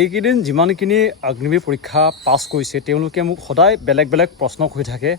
এইকেইদিন যিমানখিনি অগ্নিবীৰ পৰীক্ষা পাছ কৰিছে তেওঁলোকে মোক সদায় বেলেগ বেলেগ প্ৰশ্ন সুধি থাকে।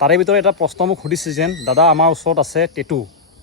তাৰে ভিতৰত এটা প্ৰশ্ন মোক সুধিছে যেন দাদা আমাৰ ওচৰত আছে টেটু,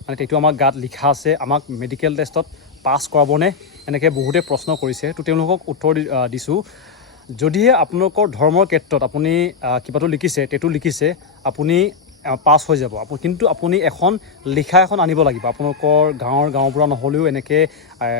মানে টেটু আমাৰ গাত লিখা আছে, আমাক মেডিকেল টেষ্টত পাছ কৰাবনে, এনেকৈ বহুতে প্ৰশ্ন কৰিছে। তো তেওঁলোকক উত্তৰ দিছোঁ, যদিহে আপোনালোকৰ ধৰ্মৰ ক্ষেত্ৰত আপুনি কিবাটো লিখিছে, টেটু লিখিছে, আপুনি পাছ হৈ যাব। কিন্তু আপুনি এখন লিখা এখন আনিব লাগিব। আপোনালোকৰ গাঁৱৰ পৰা নহ'লেও এনেকৈ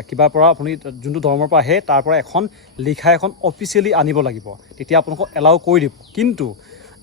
কিবাৰ পৰা আপুনি যোনটো ধৰ্মৰ পৰা আহে তাৰ পৰা এখন লিখা এখন অফিচিয়েলি আনিব লাগিব, তেতিয়া আপোনালোকক এলাউ কৰি দিব। কিন্তু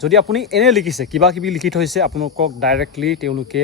যদি আপুনি এনেই লিখিছে, কিবা কিবি লিখি থৈছে, আপোনালোকক ডাইৰেক্টলি তেওঁলোকে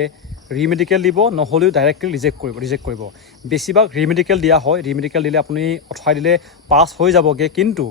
ৰিমেডিকেল দিব, নহ'লেও ডাইৰেক্টলি ৰিজেক্ট কৰিব। বেছিভাগ ৰিমেডিকেল দিয়া হয়। ৰিমেডিকেল দিলে আপুনি অঁতৰাই দিলে পাছ হৈ যাবগৈ। কিন্তু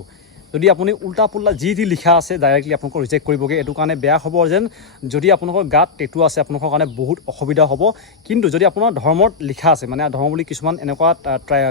যদি আপুনি উল্টা পুল্টা যি লিখা আছে ডাইৰেক্টলি আপোনালোকক ৰিজেক্ট কৰিবগৈ। এইটো কাৰণে বেয়া হ'ব যেন যদি আপোনালোকৰ গাত টেটু আছে আপোনালোকৰ কাৰণে বহুত অসুবিধা হ'ব। কিন্তু যদি আপোনাৰ ধৰ্মত লিখা আছে, মানে ধৰ্ম বুলি কিছুমান এনেকুৱা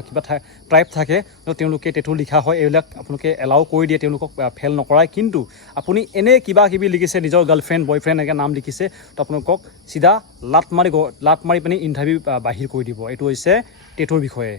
কিবা ট্ৰাইব থাকে, তেওঁলোকে টেটু লিখা হয়, এইবিলাক আপোনালোকে এলাউ কৰি দিয়ে, তেওঁলোকক ফেল নকৰায়। কিন্তু আপুনি এনেই কিবা কিবি লিখিছে, নিজৰ গাৰ্লফ্ৰেণ্ড বয়ফ্ৰেণ্ড এনেকৈ নাম লিখিছে, তো আপোনালোকক চিধা লাট মাৰি পিনি ইণ্টাৰভিউ বাহিৰ কৰি দিব। এইটো হৈছে টেটুৰ বিষয়ে।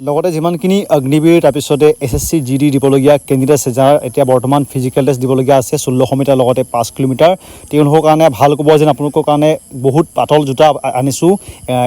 লগতে যিমানখিনি অগ্নিবীৰ তাৰপিছতে SSC GD দিবলগীয়া কেণ্ডিডেট আছে, যাৰ এতিয়া বৰ্তমান ফিজিকেল টেষ্ট দিবলগীয়া আছে 1600 মিটাৰ লগতে 5 কিলোমিটাৰ, তেওঁলোকৰ কাৰণে ভাল ক'ব যেন আপোনালোকৰ কাৰণে বহুত পাতল জোতা আনিছোঁ,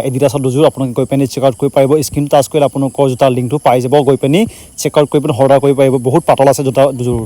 এডিডাছৰ দুযোৰ। আপোনালোকে গৈ পিনি চেকআউট কৰিব পাৰিব। স্ক্ৰীন টাচ কৰিলে আপোনালোকৰ জোতাৰ লিংকটো পাই যাব, গৈ পিনি চেকআউট কৰি পিনি অৰ্ডাৰ কৰিব পাৰিব। বহুত পাতল আছে জোতা দুযোৰ।